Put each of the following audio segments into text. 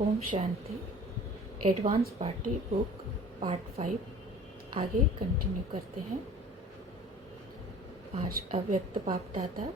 Om Shanti. Advance party book part 5 आगे continue करते हैं। आज अव्यक्त बाप दादा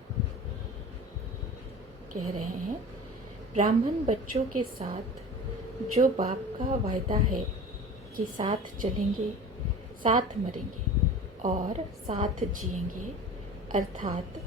कह रहे हैं, ब्राह्मण बच्चों के साथ जो बाप का वायदा है कि साथ चलेंगे, साथ मरेंगे और साथ जिएंगे, अर्थात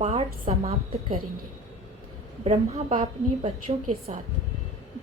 पाठ समाप्त करेंगे। ब्रह्मा बाप ने बच्चों के साथ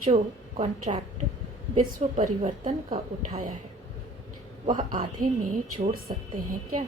जो कॉन्ट्रैक्ट विश्व परिवर्तन का उठाया है, वह आधे में छोड़ सकते हैं क्या?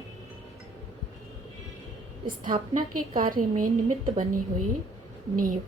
स्थापना के कार्य में निमित्त बनी हुई नींव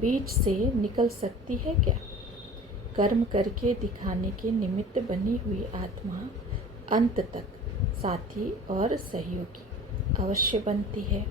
बीच से निकल सकती है क्या? कर्म करके दिखाने के निमित्त बनी हुई आत्मा अंत तक साथी और सहयोगी अवश्य बनती है।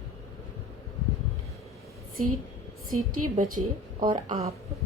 सीटी बजे और आप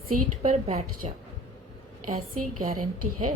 सीट पर बैठ जाओ, ऐसी गारंटी है?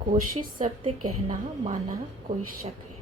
कोशिश शब्द कहना माना कोई शक है।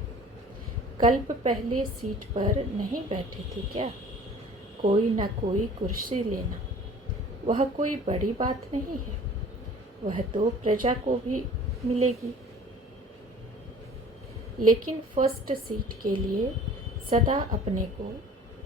कल्प पहले सीट पर नहीं बैठे थे क्या? कोई न कोई कुर्सी लेना वह कोई बड़ी बात नहीं है, वह तो प्रजा को भी मिलेगी। लेकिन फर्स्ट सीट के लिए सदा अपने को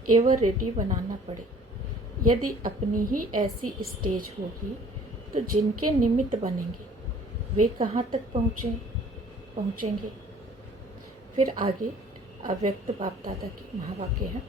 एवर रेडी बनाना पड़े। यदि अपनी ही ऐसी स्टेज होगी तो जिनके निमित्त बनेंगे वे कहाँ तक पहुँचेंगे। फिर आगे अव्यक्त बाप दादा के महावाक्य हैं,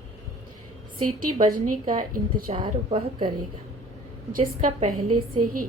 सीटी बजने का इंतजार वह करेगा जिसका पहले से ही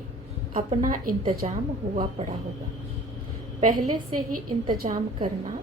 अपना इंतजाम हुआ पड़ा होगा। पहले से ही इंतजाम करना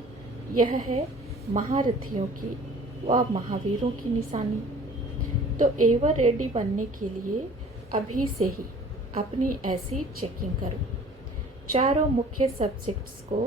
यह है महारथियों की व महावीरों की निशानी। तो एवर रेडी बनने के लिए अभी से ही अपनी ऐसी चेकिंग करो। चारों मुख्य सब्जेक्ट्स को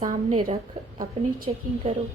सामने रख अपनी चेकिंग करो।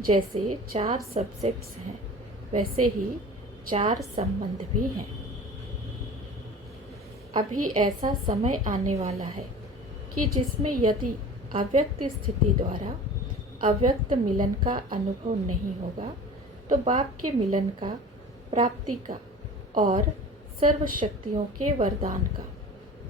जैसे 4 सब्जेक्ट्स हैं, वैसे ही 4 संबंध भी हैं। अभी ऐसा समय आने वाला है कि जिसमें यदि अव्यक्त स्थिति द्वारा अव्यक्त मिलन का अनुभव नहीं होगा तो बाप के मिलन का, प्राप्ति का और सर्वशक्तियों के वरदान का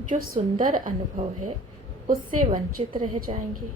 जो सुंदर अनुभव है उससे वंचित रह जाएंगे।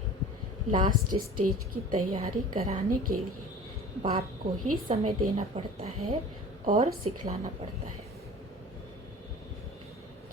लास्ट स्टेज की तैयारी कराने के लिए बाप को ही समय देना पड़ता है और सिखलाना पड़ता है।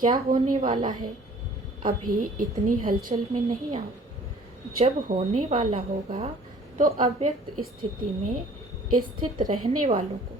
क्या होने वाला है अभी इतनी हलचल में नहीं आओ। जब होने वाला होगा तो अव्यक्त स्थिति में स्थित रहने वालों को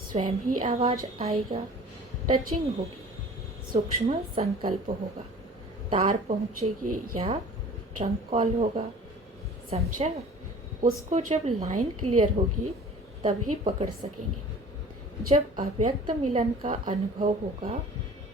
स्वयं ही आवाज आएगा, टचिंग होगी, सूक्ष्म संकल्प होगा, तार पहुंचेगी या ट्रंक कॉल होगा। समझा? उसको जब लाइन क्लियर होगी तभी पकड़ सकेंगे। जब अव्यक्त मिलन का अनुभव होगा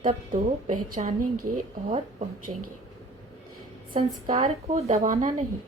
तब तो पहचानेंगे और पहुंचेंगे। संस्कार को दबाना नहीं,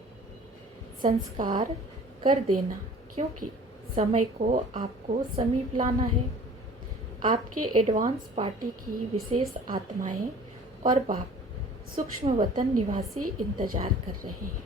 संस्कार कर देना, क्योंकि समय को आपको समीप लाना है। आपके एडवांस पार्टी की विशेष आत्माएं और बाप सूक्ष्म वतन निवासी इंतजार कर रहे हैं।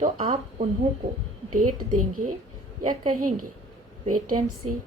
तो आप उन्हों को डेट देंगे या कहेंगे वेट एंड सी।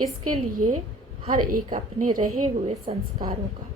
इसके लिए हर एक अपने रहे हुए संस्कारों का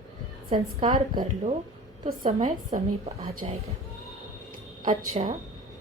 संस्कार कर लो तो समय समीप आ जाएगा। अच्छा,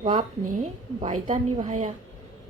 आपने वायदा निभाया,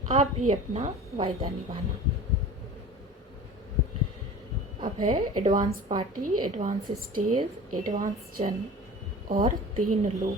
आप भी अपना वायदा निभाना। अब है advance party, advance stage, advance जन और 3 लोग।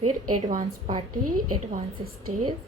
फिर advance party, advance stage,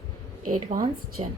advance जन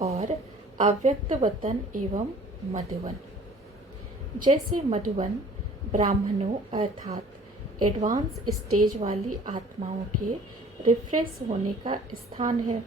और अव्यक्त वतन एवं मधुवन। जैसे मधुवन ब्राह्मणों अर्थात एडवांस स्टेज वाली आत्माओं के रिफ्रेश होने का स्थान है,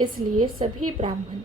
इसलिए सभी ब्राह्मण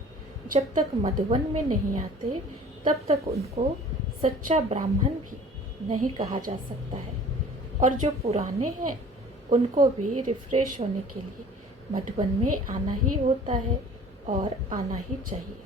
जब तक मधुवन में नहीं आते तब तक उनको सच्चा ब्राह्मण भी नहीं कहा जा सकता है। और जो पुराने हैं उनको भी रिफ्रेश होने के लिए मधुवन में आना ही होता है और आना ही चाहिए।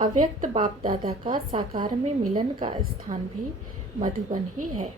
अव्यक्त बाप दादा का साकार में मिलन का स्थान भी मधुबन ही है।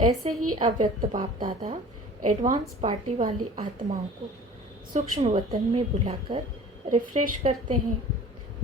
ऐसे ही अव्यक्त बाप दादा एडवांस पार्टी वाली आत्माओं को सूक्ष्म वतन में बुलाकर रिफ्रेश करते हैं,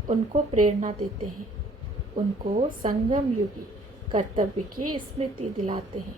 उनको प्रेरणा देते हैं। उनको संगम युगी कर्तव्य की स्मृति दिलाते हैं,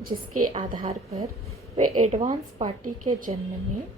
जिसके आधार पर वे एडवांस पार्टी के जन्म में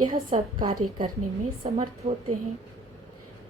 यह सब कार्य करने में समर्थ होते हैं।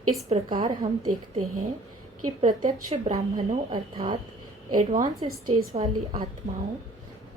इस प्रकार हम देखते हैं कि प्रत्यक्ष ब्राह्मणों अर्थात एडवांस स्टेज वाली आत्माओं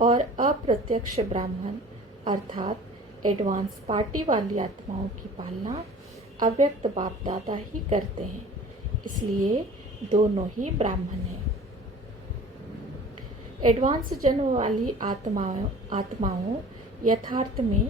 और अप्रत्यक्ष ब्राह्मण अर्थात एडवांस पार्टी वाली आत्माओं की पालना अव्यक्त बाप दादा ही करते हैं, इसलिए दोनों ही ब्राह्मण हैं। एडवांस जन्म वाली आत्माओं यथार्थ में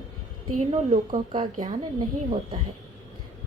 तीनों लोकों का ज्ञान नहीं होता है।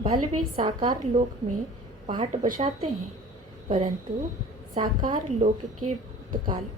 भले भी साकार लोक में पाठ बजाते हैं, परंतु साकार लोक के भूतकाल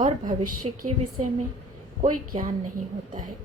और भविष्य के विषय में कोई ज्ञान नहीं होता है।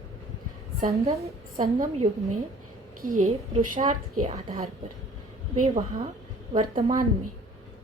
संगम युग में किए पुरुषार्थ के आधार पर वे वहाँ वर्तमान में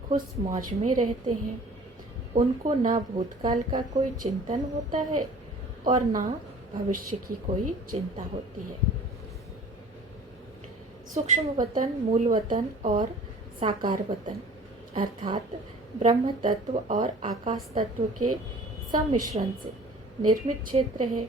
खुश मौज में रहते हैं। उनको न भूतकाल का कोई चिंतन होता है और न भविष्य की कोई चिंता होती है। सूक्ष्म वतन, मूल वतन और साकार वतन अर्थात ब्रह्म तत्व और आकाश तत्व के सम्मिश्रण से निर्मित क्षेत्र है,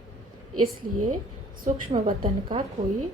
इसलिए सूक्ष्म वतन का कोई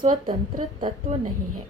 स्वतंत्र तत्व नहीं है।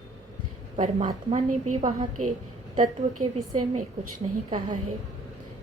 परमात्मा ने भी वहाँ के तत्व के विषय में कुछ नहीं कहा है।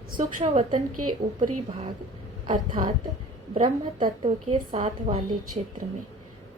सूक्ष्म वतन के ऊपरी भाग अर्थात ब्रह्म तत्व के साथ वाले क्षेत्र में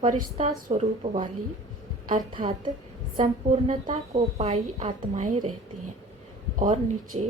फरिश्ता स्वरूप वाली अर्थात संपूर्णता को पाई आत्माएं रहती हैं और नीचे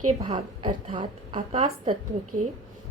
के भाग अर्थात आकाश तत्व के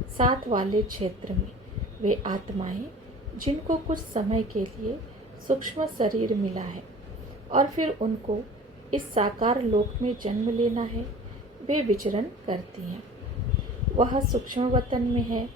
साथ वाले क्षेत्र में वे आत्माएं जिनको कुछ समय के लिए सूक्ष्म शरीर मिला है और फिर उनको इस साकार लोक में जन्म लेना है, वे विचरण करती हैं। वह सूक्ष्म वतन में है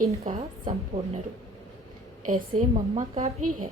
इनका संपूर्ण रूप। ऐसे मम्मा का भी है,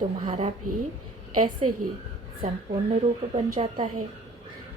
तुम्हारा भी ऐसे ही संपूर्ण रूप बन जाता है।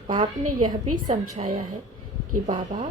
बाप ने यह भी समझाया है कि बाबा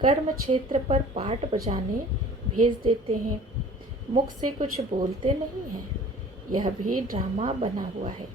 कर्म क्षेत्र पर पाठ बजाने भेज देते हैं, मुख से कुछ बोलते नहीं हैं। यह भी ड्रामा बना हुआ है।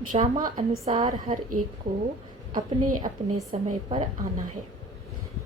ड्रामा अनुसार हर एक को अपने अपने समय पर आना है।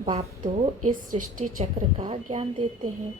बाप तो इस सृष्टि चक्र का ज्ञान देते हैं।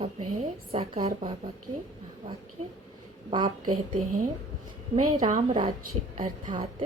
अब है साकार बाबा के वाक्य। बाप कहते हैं, मैं राम राज्य अर्थात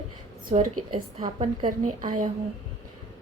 स्वर्ग स्थापन करने आया हूँ।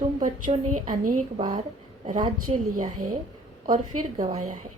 तुम बच्चों ने अनेक बार राज्य लिया है और फिर गवाया है।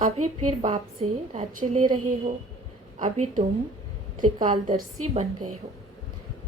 अभी फिर बाप से राज्य ले रहे हो। अभी तुम त्रिकालदर्शी बन गए हो।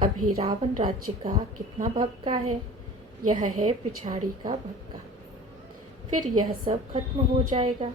अभी रावण राज्य का कितना भक्का है, यह है पिछाड़ी का भक्का। फिर यह सब खत्म हो जाएगा।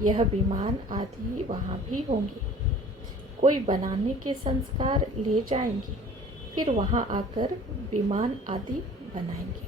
यह विमान आदि वहाँ भी होंगे। कोई बनाने के संस्कार ले जाएंगे, फिर वहाँ आकर विमान आदि बनाएंगे।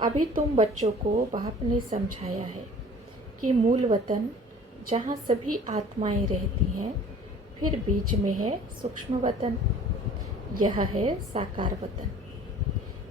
अभी तुम बच्चों को बाप ने समझाया है कि मूल वतन जहाँ सभी आत्माएं रहती हैं, फिर बीच में है सूक्ष्म वतन, यह है साकार वतन।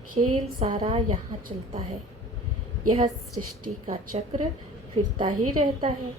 खेल सारा यहाँ चलता है। यह सृष्टि का चक्र फिरता ही रहता है।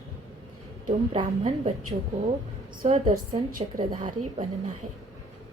तुम ब्राह्मण बच्चों को स्वदर्शन चक्रधारी बनना है,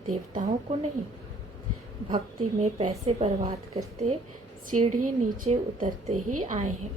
देवताओं को नहीं। भक्ति में पैसे बर्बाद करते सीढ़ी नीचे उतरते ही आए हैं।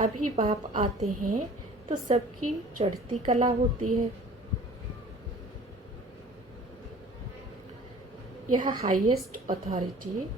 अभी बाप आते हैं तो सबकी चढ़ती कला होती है। यह highest authority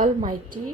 almighty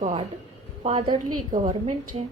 God fatherly government है,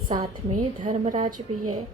साथ में धर्मराज भी है।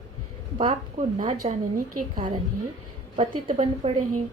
बाप को ना जानने के कारण ही पतित बन पड़े हैं।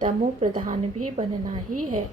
तमो प्रधान भी बनना ही है।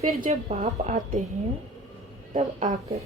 फिर जब बाप आते हैं तब आकर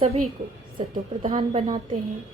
सभी को सतो प्रधान बनाते हैं।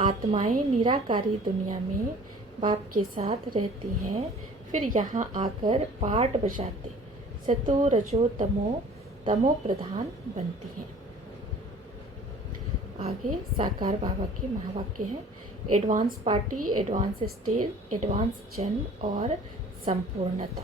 आत्माएं निराकारी दुनिया में बाप के साथ रहती हैं, फिर यहाँ आकर पाठ बजाते सतो रजो तमो प्रधान बनती हैं। आगे साकार बाबा के महावाक्य हैं। Advance party, advance stage, advance जन्म और संपूर्णता।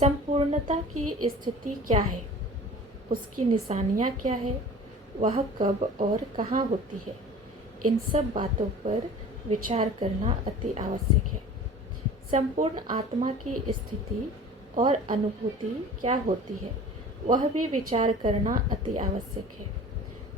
संपूर्णता की स्थिति क्या है, उसकी निशानियाँ क्या है, वह कब और कहाँ होती है, इन सब बातों पर विचार करना अति आवश्यक है। संपूर्ण आत्मा की स्थिति और अनुभूति क्या होती है, वह भी विचार करना अति आवश्यक है।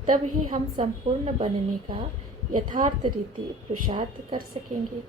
तभी हम संपूर्ण बनने का यथार्थ रीति पुरुषार्थ कर सकेंगे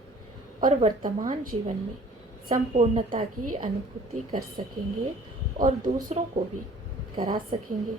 और वर्तमान जीवन में संपूर्णता की अनुभूति कर सकेंगे और दूसरों को भी करा सकेंगे,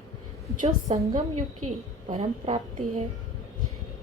जो संगम युग की परम प्राप्ति है।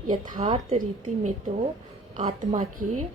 यथार्थ रीति में तो आत्मा की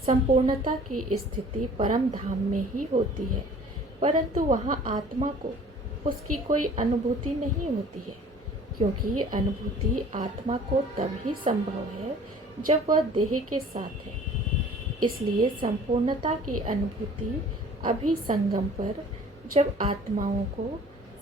संपूर्णता की स्थिति परम धाम में ही होती है, परंतु वहाँ आत्मा को उसकी कोई अनुभूति नहीं होती है, क्योंकि अनुभूति आत्मा को तभी संभव है जब वह देह के साथ है। इसलिए संपूर्णता की अनुभूति अभी संगम पर, जब आत्माओं को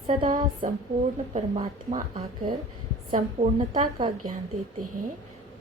सदा संपूर्ण परमात्मा आकर संपूर्णता का ज्ञान देते हैं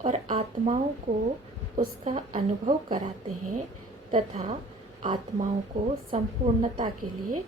और आत्माओं को उसका अनुभव कराते हैं तथा आत्माओं को संपूर्णता के लिए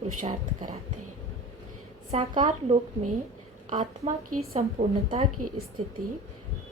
पुरुषार्थ कराते हैं। साकार लोक में आत्मा की संपूर्णता की स्थिति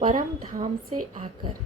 परम धाम से आकर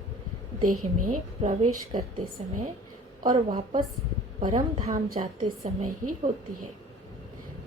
देह में प्रवेश करते समय और वापस परम धाम जाते समय ही होती है।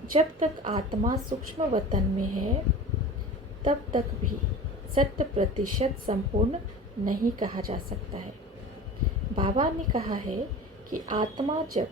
जब तक आत्मा सूक्ष्म वतन में है तब तक भी 100% संपूर्ण नहीं कहा जा सकता है। बाबा ने कहा है कि आत्मा जब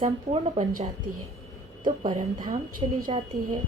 संपूर्ण बन जाती है तो परम धाम चली जाती है।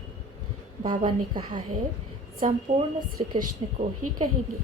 बाबा ने कहा है संपूर्ण श्री कृष्ण को ही कहेंगे,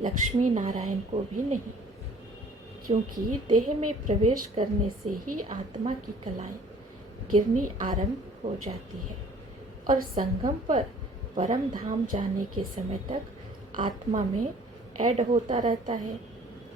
लक्ष्मी नारायण को भी नहीं, क्योंकि देह में प्रवेश करने से ही आत्मा की कलाएं गिरनी आरंभ हो जाती है और संगम पर परम धाम जाने के समय तक आत्मा में ऐड होता रहता है,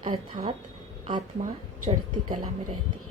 अर्थात आत्मा चढ़ती कला में रहती है।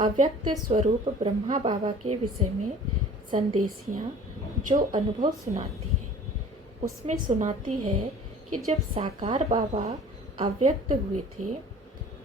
अव्यक्त स्वरूप ब्रह्मा बाबा के विषय में संदेशियाँ जो अनुभव सुनाती है उसमें सुनाती है कि जब साकार बाबा अव्यक्त हुए थे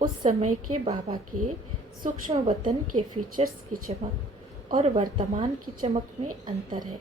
उस समय के बाबा के सूक्ष्म वतन के फीचर्स की चमक और वर्तमान की चमक में अंतर है।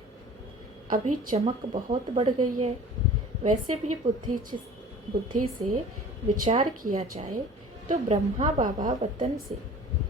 अभी चमक बहुत बढ़ गई है। वैसे भी बुद्धि से विचार किया जाए तो ब्रह्मा बाबा वतन से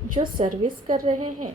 जो सर्विस कर रहे हैं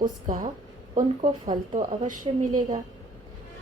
उसका उनको फल तो अवश्य मिलेगा,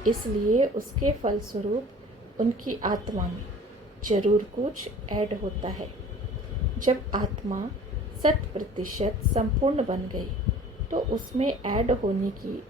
इसलिए उसके फलस्वरूप उनकी आत्मा में जरूर कुछ ऐड होता है। जब आत्मा 100% संपूर्ण बन गई तो उसमें ऐड होने की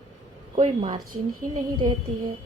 कोई मार्जिन ही नहीं रहती है।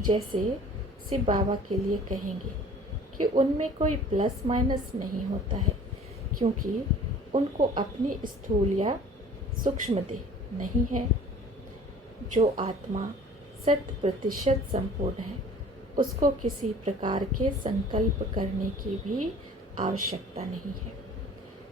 जैसे शिव बाबा के लिए कहेंगे कि उनमें कोई प्लस माइनस नहीं होता है, क्योंकि उनको अपनी स्थूल या सूक्ष्म देह नहीं है। जो आत्मा 100% संपूर्ण है उसको किसी प्रकार के संकल्प करने की भी आवश्यकता नहीं है।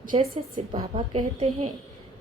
जैसे शिव बाबा कहते हैं,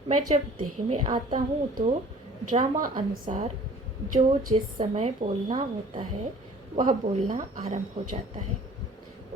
मैं जब देह में आता हूँ तो ड्रामा अनुसार जो जिस समय बोलना होता है वह बोलना आरंभ हो जाता है।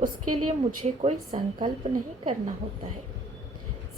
उसके लिए मुझे कोई संकल्प नहीं करना होता है।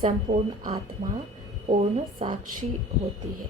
संपूर्ण आत्मा पूर्ण साक्षी होती है,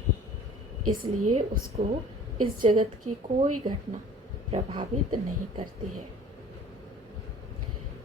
इसलिए उसको इस जगत की कोई घटना प्रभावित नहीं करती है।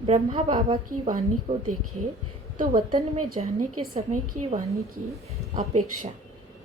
ब्रह्मा बाबा की वाणी को देखें तो वतन में जाने के समय की वाणी की अपेक्षा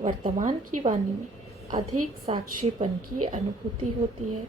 वर्तमान की वाणी में अधिक साक्षीपन की अनुभूति होती है।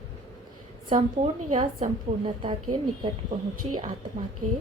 संपूर्ण या संपूर्णता के निकट पहुंची आत्मा के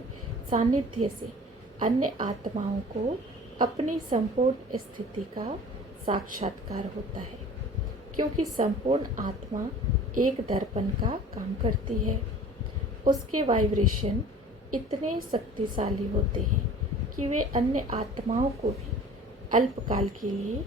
सानिध्य से अन्य आत्माओं को अपनी संपूर्ण स्थिति का साक्षात्कार होता है, क्योंकि संपूर्ण आत्मा एक दर्पण का काम करती है। उसके वाइब्रेशन इतने शक्तिशाली होते हैं कि वे अन्य आत्माओं को भी अल्पकाल के लिए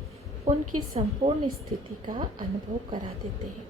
उनकी संपूर्ण स्थिति का अनुभव करा देते हैं,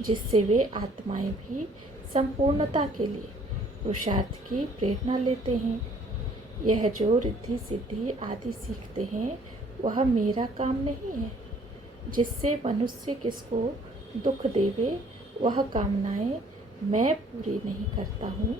जिससे वे आत्माएं भी संपूर्णता के लिए पुरुषार्थ की प्रेरणा लेते हैं। यह जो रिद्धि सिद्धि आदि सीखते हैं वह मेरा काम नहीं है। जिससे मनुष्य किसको दुख देवे वह कामनाएं मैं पूरी नहीं करता हूँ,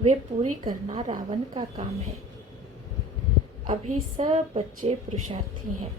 वे पूरी करना रावण का काम है। अभी सब बच्चे पुरुषार्थी हैं।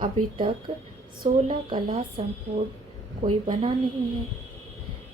अभी तक 16 कला संपूर्ण कोई बना नहीं है।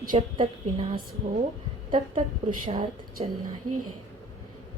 जब तक विनाश हो तब तक पुरुषार्थ चलना ही है।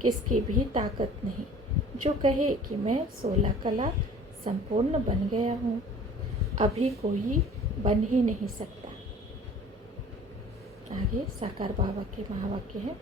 किसकी भी ताकत नहीं जो कहे कि मैं 16 कला संपूर्ण बन गया हूँ। अभी कोई बन ही नहीं सकता। आगे साकार बाबा के महावाक्य है,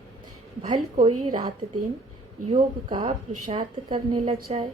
भल कोई रात दिन योग का पुरुषार्थ करने लग जाए,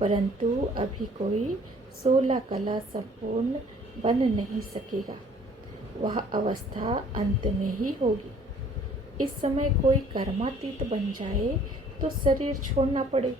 परंतु अभी कोई 16 कला संपूर्ण बन नहीं सकेगा। वह अवस्था अंत में ही होगी। इस समय कोई कर्मातीत बन जाए तो शरीर छोड़ना पड़े,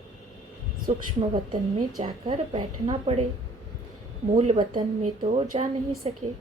सूक्ष्म वतन में जाकर बैठना पड़े। मूल वतन में तो जा नहीं सके।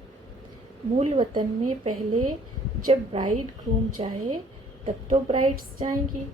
मूल वतन में पहले जब ब्राइड ग्रूम जाए तब तो ब्राइड्स जाएंगी।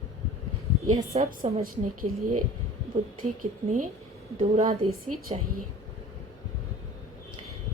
यह सब समझने के लिए बुद्धि कितनी दूरादेशी चाहिए।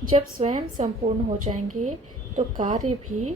जब स्वयं संपूर्ण हो जाएंगे तो कार्य भी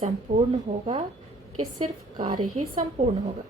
संपूर्ण होगा कि सिर्फ कार्य ही संपूर्ण होगा।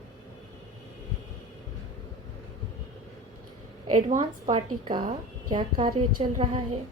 एडवांस पार्टी का क्या कार्य चल रहा है?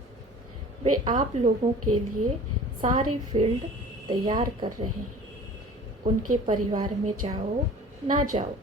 वे आप लोगों के लिए सारी फील्ड तैयार कर रहे हैं। उनके परिवार में जाओ ना जाओ,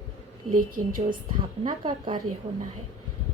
लेकिन जो स्थापना का कार्य होना है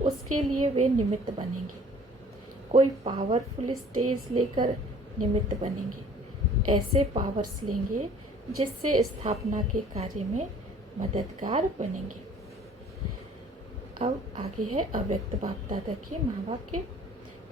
उसके लिए वे निमित्त बनेंगे। कोई पावरफुल स्टेज लेकर निमित्त बनेंगे। ऐसे पावर्स लेंगे जिससे स्थापना के कार्य में मददगार बनेंगे। अब आगे है अव्यक्त बाप दादा के महावाक्य।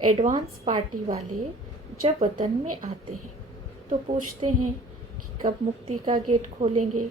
एडवांस पार्टी वाले जब वतन में आते हैं तो पूछते हैं कि कब मुक्ति का गेट खोलेंगे,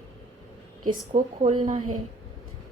किसको खोलना है।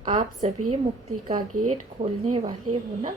आप सभी मुक्ति का गेट खोलने वाले हो ना।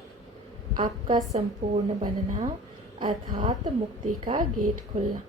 आपका संपूर्ण बनना अर्थात मुक्ति का गेट खुलना।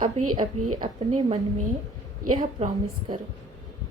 अभी अभी अपने मन में यह प्रॉमिस करो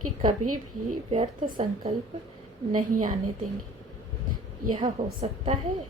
कि कभी भी व्यर्थ संकल्प नहीं आने देंगे। यह हो सकता है।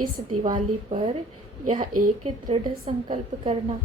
इस दिवाली पर यह एक दृढ़ संकल्प करना,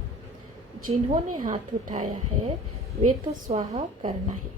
जिन्होंने हाथ उठाया है वे तो स्वाहा करना ही।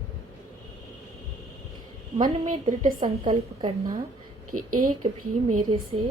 मन में दृढ़ संकल्प करना कि एक भी मेरे से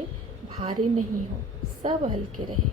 भारी नहीं हो, सब हल्के रहे।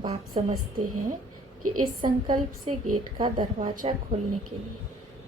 बाप समझते हैं कि इस संकल्प से गेट का दरवाज़ा खोलने के लिए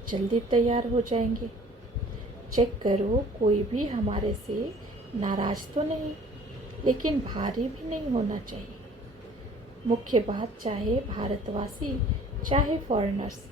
जल्दी तैयार हो जाएंगे। चेक करो, कोई भी हमारे से नाराज तो नहीं, लेकिन भारी भी नहीं होना चाहिए। मुख्य बात, चाहे भारतवासी चाहे फॉरेनर्स,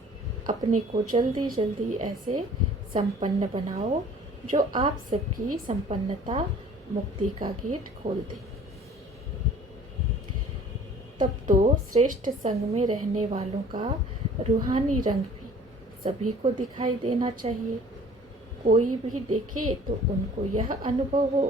अपने को जल्दी जल्दी ऐसे संपन्न बनाओ जो आप सबकी संपन्नता मुक्ति का गेट खोल दे। तब तो श्रेष्ठ संग में रहने वालों का रूहानी रंग भी सभी को दिखाई देना चाहिए। कोई भी देखे तो उनको यह अनुभव हो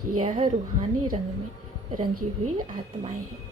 कि यह रूहानी रंग में रंगी हुई आत्माएं हैं।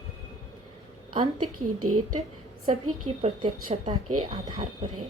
अंत की डेट सभी की प्रत्यक्षता के आधार पर है।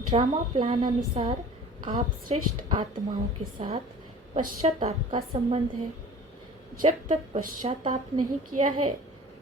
ड्रामा प्लान अनुसार आप श्रेष्ठ आत्माओं के साथ पश्चाताप का संबंध है। जब तक पश्चाताप नहीं किया है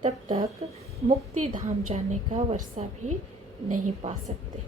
तब तक मुक्ति धाम जाने का वर्षा भी नहीं पा सकते।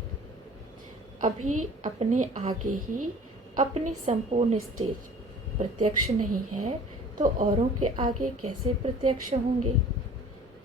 अभी अपने आगे ही अपनी संपूर्ण स्टेज प्रत्यक्ष नहीं है तो औरों के आगे कैसे प्रत्यक्ष होंगे?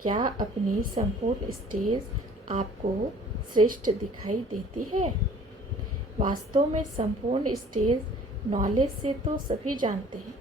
क्या अपनी संपूर्ण स्टेज आपको श्रेष्ठ दिखाई देती है? वास्तव में संपूर्ण स्टेज नॉलेज से तो सभी जानते हैं,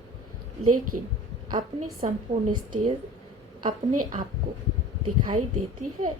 लेकिन अपनी संपूर्ण स्टेज अपने आप को दिखाई देती है।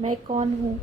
मैं कौन हूँ?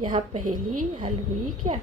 यह पहेली हल हुई क्या?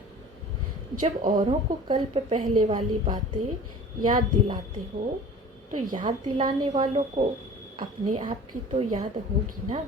जब औरों को कल्प पहले वाली बातें याद दिलाते हो तो याद दिलाने वालों को अपने आप की तो याद होगी ना।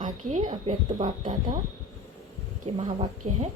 आगे अव्यक्त बाप दादा के महावाक्य हैं,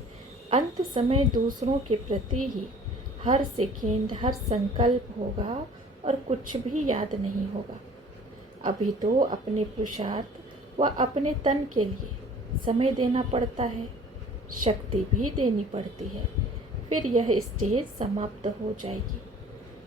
अंत समय दूसरों के प्रति ही हर सेकेंड हर संकल्प होगा और कुछ भी याद नहीं होगा। अभी तो अपने पुरुषार्थ व अपने तन के लिए समय देना पड़ता है, शक्ति भी देनी पड़ती है। फिर यह स्टेज समाप्त हो जाएगी।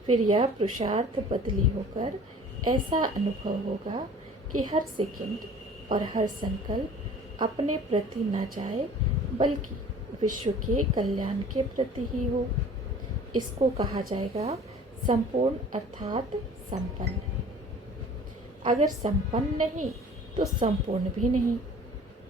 फिर यह पुरुषार्थ बदली होकर ऐसा अनुभव होगा कि हर सेकंड और हर संकल्प अपने प्रति न जाए बल्कि विश्व के कल्याण के प्रति ही हो। इसको कहा जाएगा संपूर्ण अर्थात संपन्न। अगर संपन्न नहीं तो संपूर्ण भी नहीं,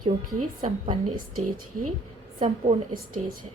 क्योंकि संपन्न स्टेज ही संपूर्ण स्टेज है।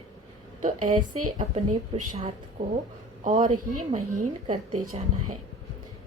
तो ऐसे अपने पुरुषार्थ को और ही महीन करते जाना है।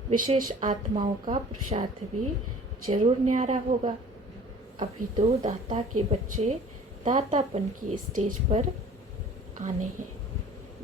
विशेष आत्माओं का पुरुषार्थ भी जरूर न्यारा होगा। अभी तो दाता के बच्चे दातापन की स्टेज पर आने हैं।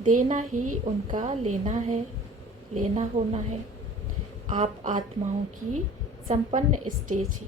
देना ही उनका लेना है, लेना होना है। आप आत्माओं की संपन्न स्टेज ही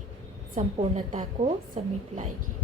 संपूर्णता को समीप लाएगी।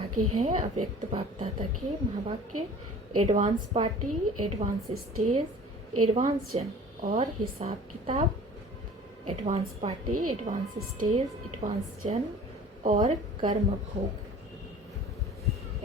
आगे है अव्यक्त बाप दादा के महावाक्य। Advance party, advance stage, advance जन और हिसाब किताब। Advance party, advance stage, advance जन और कर्म भोग।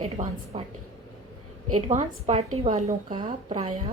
एडवांस पार्टी, एडवांस पार्टी वालों का प्रायः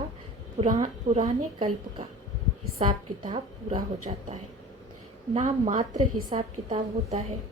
पुराने कल्प का हिसाब किताब पूरा हो जाता है। नाम मात्र हिसाब किताब होता है,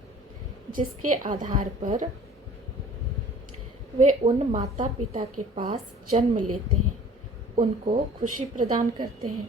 जिसके आधार पर वे उन माता पिता के पास जन्म लेते हैं, उनको खुशी प्रदान करते हैं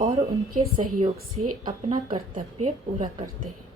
और उनके सहयोग से अपना कर्तव्य पूरा करते हैं।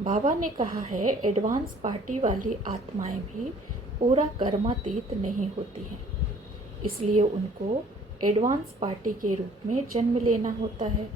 बाबा ने कहा है, एडवांस पार्टी वाली आत्माएं भी पूरा कर्मातीत नहीं होती हैं, इसलिए उनको एडवांस पार्टी के रूप में जन्म लेना होता है।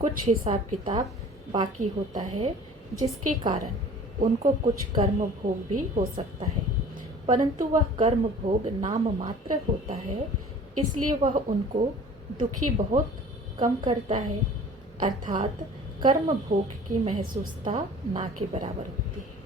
कुछ हिसाब किताब बाकी होता है, जिसके कारण उनको कुछ कर्म भोग भी हो सकता है, परंतु वह कर्म भोग नाम मात्र होता है, इसलिए वह उनको दुखी बहुत कम करता है। अर्थात कर्म भोग की महसूसता ना के बराबर होती है।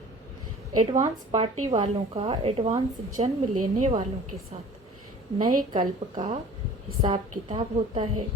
एडवांस पार्टी वालों का एडवांस जन्म लेने वालों के साथ नए कल्प का हिसाब किताब होता है,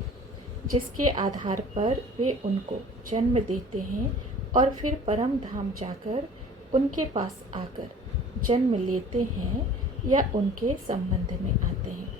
जिसके आधार पर वे उनको जन्म देते हैं और फिर परम धाम जाकर उनके पास आकर जन्म लेते हैं या उनके संबंध में आते हैं।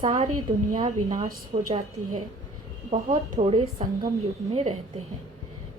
सारी दुनिया विनाश हो जाती है। बहुत थोड़े संगम युग में रहते हैं।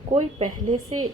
कोई पहले से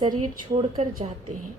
शरीर छोड़कर जाते हैं,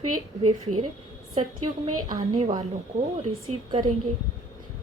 फिर सतयुग में आने वालों को रिसीव करेंगे।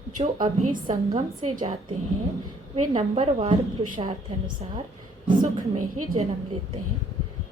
जो अभी संगम से जाते हैं वे नंबरवार पुरुषार्थ अनुसार सुख में ही जन्म लेते हैं।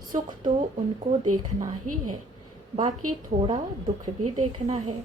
सुख तो उनको देखना ही है, बाकी थोड़ा दुख भी देखना है,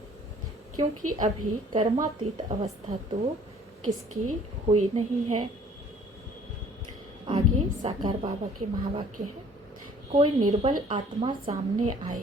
क्योंकि अभी कर्मातीत अवस्था तो किसकी हुई नहीं है। आगे साकार बाबा के महावाक्य है। कोई निर्बल आत्मा सामने आए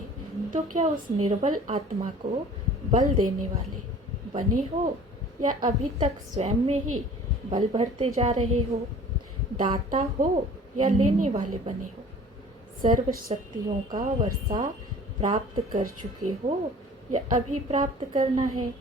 तो क्या उस निर्बल आत्मा को बल देने वाले बने हो या अभी तक स्वयं में ही बल भरते जा रहे हो? दाता हो या लेने वाले बने हो? सर्व शक्तियों का वर्षा प्राप्त कर चुके हो या अभी प्राप्त करना है?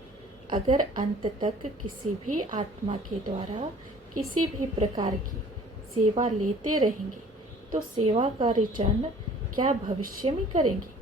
अगर अंत तक किसी भी आत्मा के द्वारा किसी भी प्रकार की सेवा लेते रहेंगे तो सेवा का रिटर्न क्या भविष्य में करेंगे?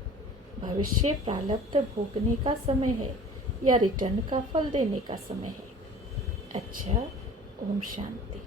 भविष्य प्रारब्ध भोगने का समय है या रिटर्न का फल देने का समय है? अच्छा, ओम शांति।